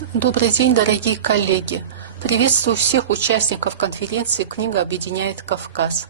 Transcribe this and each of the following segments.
Добрый день, дорогие коллеги! Приветствую всех участников конференции «Книга объединяет Кавказ».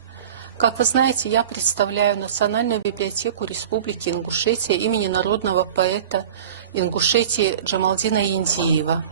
Как вы знаете, я представляю Национальную библиотеку Республики Ингушетия имени народного поэта Ингушетии Джамалдина Яндиева.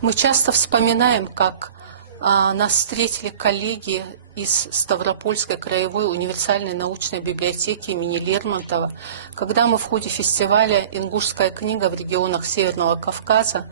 Мы часто вспоминаем, как нас встретили коллеги из Ставропольской краевой универсальной научной библиотеки имени Лермонтова, когда мы в ходе фестиваля «Ингушская книга» в регионах Северного Кавказа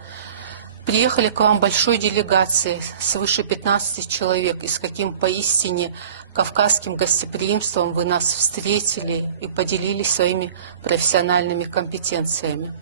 приехали к вам большой делегацией, свыше 15 человек, и с каким поистине кавказским гостеприимством вы нас встретили и поделились своими профессиональными компетенциями.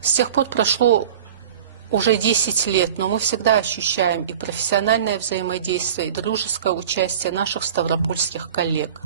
С тех пор прошло уже 10 лет, но мы всегда ощущаем и профессиональное взаимодействие, и дружеское участие наших ставропольских коллег.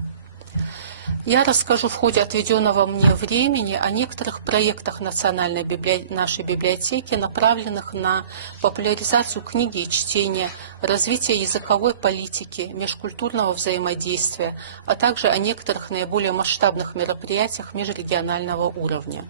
Я расскажу в ходе отведенного мне времени о некоторых проектах нашей библиотеки, направленных на популяризацию книги и чтения, развитие языковой политики, межкультурного взаимодействия, а также о некоторых наиболее масштабных мероприятиях межрегионального уровня.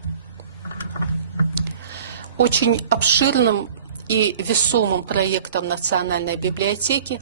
Очень обширным и весомым проектом Национальной библиотеки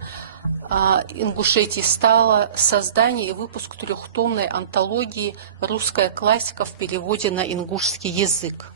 Ингушетии стало создание и выпуск трехтомной антологии «Русская классика» в переводе на ингушский язык.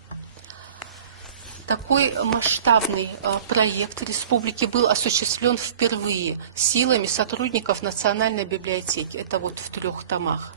Такой масштабный проект республики был осуществлен впервые силами сотрудников Национальной библиотеки. Это вот в 3 томах.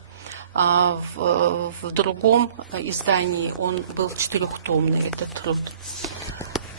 В другом издании он был 4-томный, этот труд.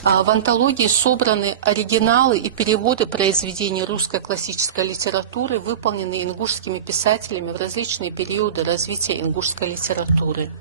В антологии собраны оригиналы и переводы произведений русской классической литературы, выполненные ингушскими писателями в различные периоды развития ингушской литературы.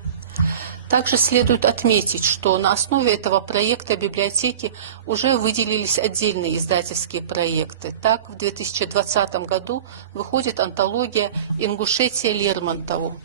Также следует отметить, что на основе этого проекта библиотеки уже выделились отдельные издательские проекты. Так, в 2020 году выходит антология «Ингушетия Лермонтову»,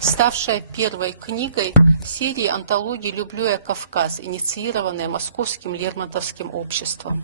ставшая первой книгой серии антологии «Люблю я Кавказ», инициированная Московским Лермонтовским обществом.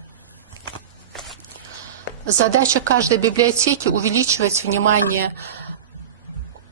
Задача каждой библиотеки – увеличивать внимание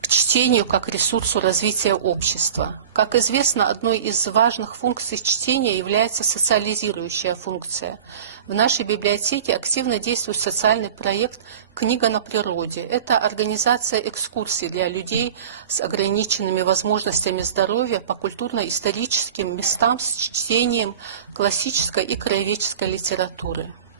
к чтению как ресурсу развития общества. Как известно, одной из важных функций чтения является социализирующая функция. В нашей библиотеке активно действует социальный проект «Книга на природе». Это организация экскурсий для людей с ограниченными возможностями здоровья по культурно-историческим местам с чтением классической и краеведческой литературы.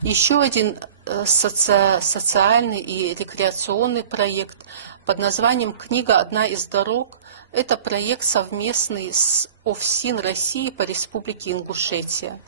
Еще один социальный и рекреационный проект под названием «Книга. Одна из дорог» – это проект совместный с ОФСИН России по Республике Ингушетия.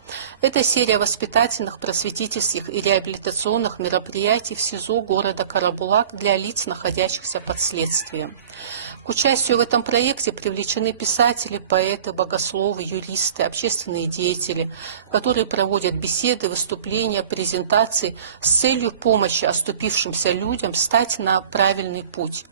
Это серия воспитательных, просветительских и реабилитационных мероприятий в СИЗО города Карабулак для лиц, находящихся под следствием. К участию в этом проекте привлечены писатели, поэты, богословы, юристы, общественные деятели, которые проводят беседы, выступления, презентации с целью помощи оступившимся людям стать на правильный путь.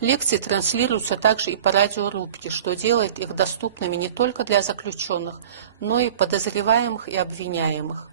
Лекции транслируются также и по радиорубке, что делает их доступными не только для заключенных, но и подозреваемых и обвиняемых.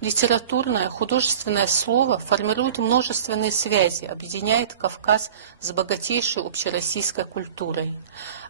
Литературное, художественное слово формирует множественные связи, объединяет Кавказ с богатейшей общероссийской культурой.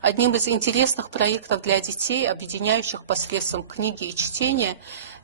Одним из интересных проектов для детей, объединяющих посредством книги и чтения,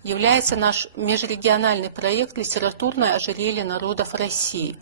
является наш межрегиональный проект «Литературное ожерелье народов России».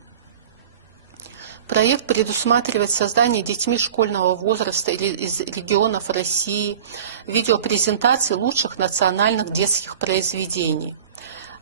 Проект предусматривает создание детьми школьного возраста или из регионов России видеопрезентаций лучших национальных детских произведений.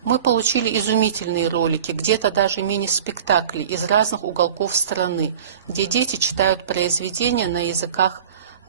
Мы получили изумительные ролики, где-то даже мини-спектакли из разных уголков страны, где дети читают произведения на языках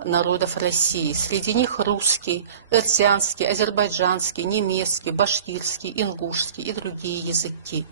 народов России. Среди них русский, эрзянский, азербайджанский, немецкий, башкирский, ингушский и другие языки.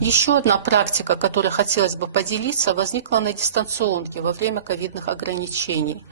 Еще одна практика, которой хотелось бы поделиться, возникла на дистанционке во время ковидных ограничений.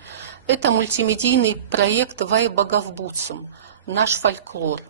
Это мультимедийный проект «Вай-Багавбуцум. Наш фольклор».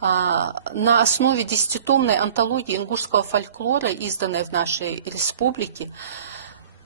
На основе 10-томной антологии ингушского фольклора, изданной в нашей республике,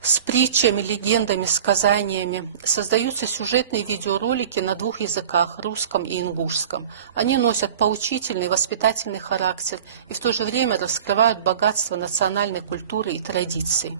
с притчами, легендами, сказаниями создаются сюжетные видеоролики на 2 языках, русском и ингушском. Они носят поучительный, воспитательный характер и в то же время раскрывают богатство национальной культуры и традиций.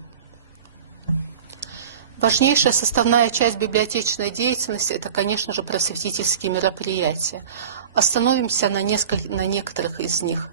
Важнейшая составная часть библиотечной деятельности – это, конечно же, просветительские мероприятия. Остановимся на некоторых из них.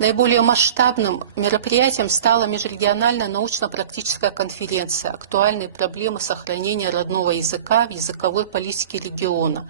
Наиболее масштабным мероприятием стала межрегиональная научно-практическая конференция «Актуальные проблемы сохранения родного языка в языковой политике региона»,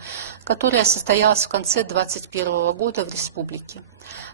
которая состоялась в конце 2021 года в республике.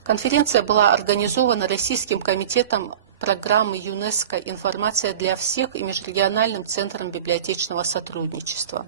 Конференция была организована Российским комитетом программы ЮНЕСКО «Информация для всех» и Межрегиональным центром библиотечного сотрудничества.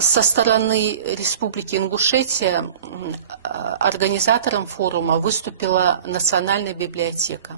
Со стороны Республики Ингушетия организатором форума выступила Национальная библиотека.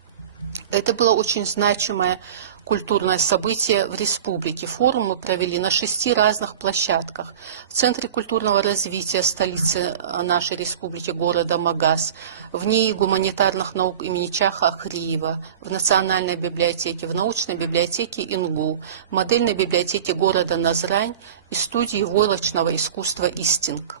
Это было очень значимое культурное событие в республике. Форум мы провели на 6 разных площадках. В Центре культурного развития столицы нашей республики, города Магас, в НИИ гуманитарных наук имени Чаха Ахриева, в Национальной библиотеке, в научной библиотеке Ингу, в модельной библиотеке города Назрань и студии войлочного искусства «Истинг».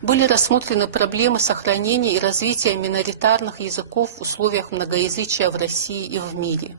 Были рассмотрены проблемы сохранения и развития миноритарных языков в условиях многоязычия в России и в мире.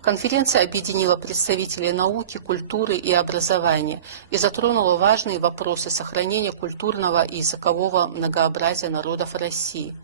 Конференция объединила представителей науки, культуры и образования и затронула важные вопросы сохранения культурного и языкового многообразия народов России.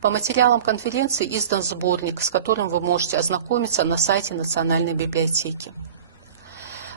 По материалам конференции издан сборник, с которым вы можете ознакомиться на сайте Национальной библиотеки.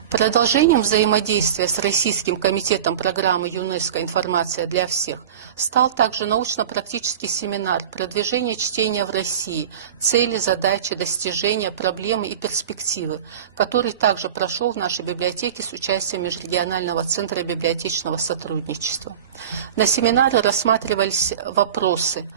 Продолжением взаимодействия с Российским комитетом программы ЮНЕСКО «Информация для всех» стал также научно-практический семинар «Продвижение чтения в России. Цели, задачи, достижения, проблемы и перспективы», который также прошел в нашей библиотеке с участием Межрегионального центра библиотечного сотрудничества. На семинаре рассматривались вопросы: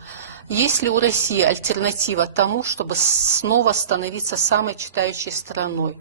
есть ли у России альтернатива тому, чтобы снова становиться самой читающей страной?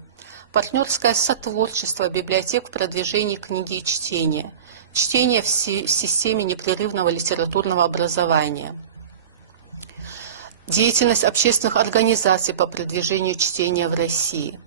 Партнерское сотворчество библиотек в продвижении книги и чтения. Чтение в системе непрерывного литературного образования. Деятельность общественных организаций по продвижению чтения в России.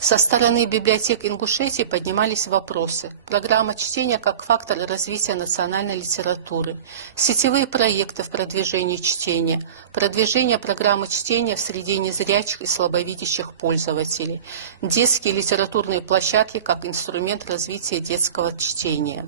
Со стороны библиотек Ингушетии поднимались вопросы: программа чтения как фактор развития национальной литературы, сетевые проекты в продвижении чтения, продвижение программы чтения в среде незрячих и слабовидящих пользователей, детские литературные площадки как инструмент развития детского чтения.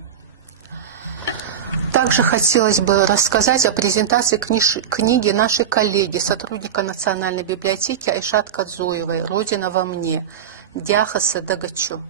Также хотелось бы рассказать о презентации книги нашей коллеги, сотрудника Национальной библиотеки Айшат Кадзоевой «Родина во мне» Дяхаса Дагачу.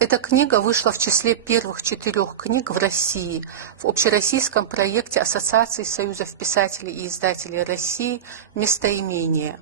Эта книга вышла в числе первых 4 книг в России в общероссийском проекте Ассоциации союзов писателей и издателей России «Местоимение».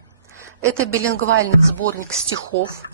Это билингвальный сборник стихов,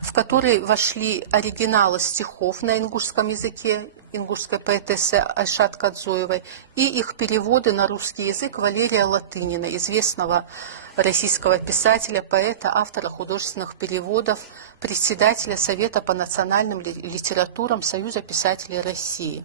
в который вошли оригиналы стихов на ингушском языке ингушской поэтессы Айшат Кадзоевой и их переводы на русский язык Валерия Латынина, известного российского писателя, поэта, автора художественных переводов, председателя Совета по национальным литературам Союза писателей России.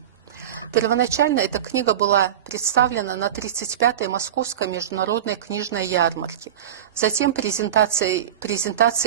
Первоначально эта книга была представлена на 35-й Московской международной книжной ярмарке. Затем презентации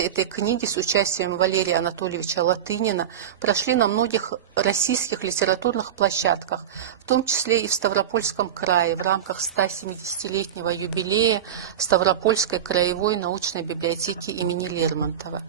этой книги с участием Валерия Анатольевича Латынина прошли на многих российских литературных площадках, в том числе и в Ставропольском крае в рамках 170-летнего юбилея Ставропольской краевой научной библиотеки имени Лермонтова.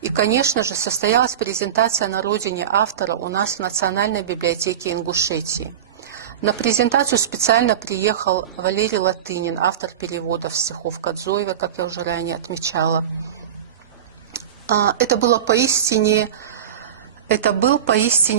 И, конечно же, состоялась презентация на родине автора у нас в Национальной библиотеке Ингушетии. На презентацию специально приехал Валерий Латынин, автор переводов стихов Кадзоевой, как я уже ранее отмечала. Это был поистине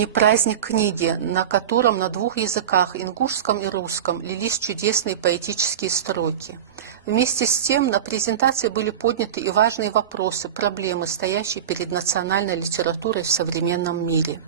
праздник книги, на котором на 2 языках, ингушском и русском, лились чудесные поэтические строки. Вместе с тем на презентации были подняты и важные вопросы, проблемы, стоящие перед национальной литературой в современном мире.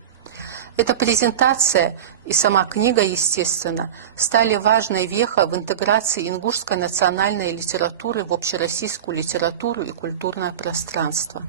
Эта презентация и сама книга, естественно, стали важной вехой в интеграции ингушской национальной литературы в общероссийскую литературу и культурное пространство.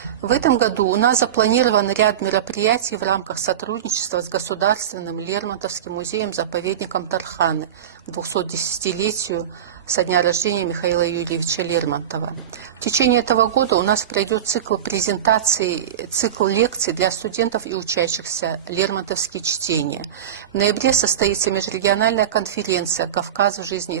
В этом году у нас запланирован ряд мероприятий в рамках сотрудничества с Государственным Лермонтовским музеем-заповедником Тарханы к 210-летию со дня рождения Михаила Юрьевича Лермонтова. В течение этого года у нас пройдет цикл презентаций, цикл лекций для студентов и учащихся «Лермонтовские чтения». В ноябре состоится межрегиональная конференция «Кавказ в жизни и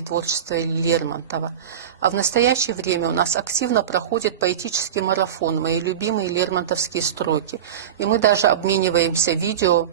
творчестве Лермонтова». А в настоящее время у нас активно проходит поэтический марафон «Мои любимые лермонтовские строки». И мы даже обмениваемся видео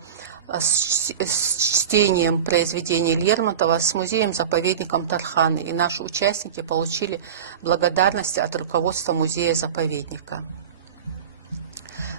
с чтением произведений Лермонтова с музеем-заповедником Тарханы. И наши участники получили благодарности от руководства музея-заповедника.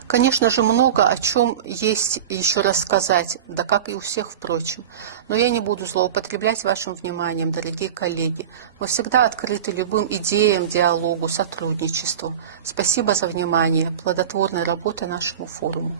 Конечно же, много о чем есть еще рассказать, да как и у всех, впрочем. Но я не буду злоупотреблять вашим вниманием, дорогие коллеги. Мы всегда открыты любым идеям, диалогу, сотрудничеству. Спасибо за внимание, плодотворной работы нашему форуму.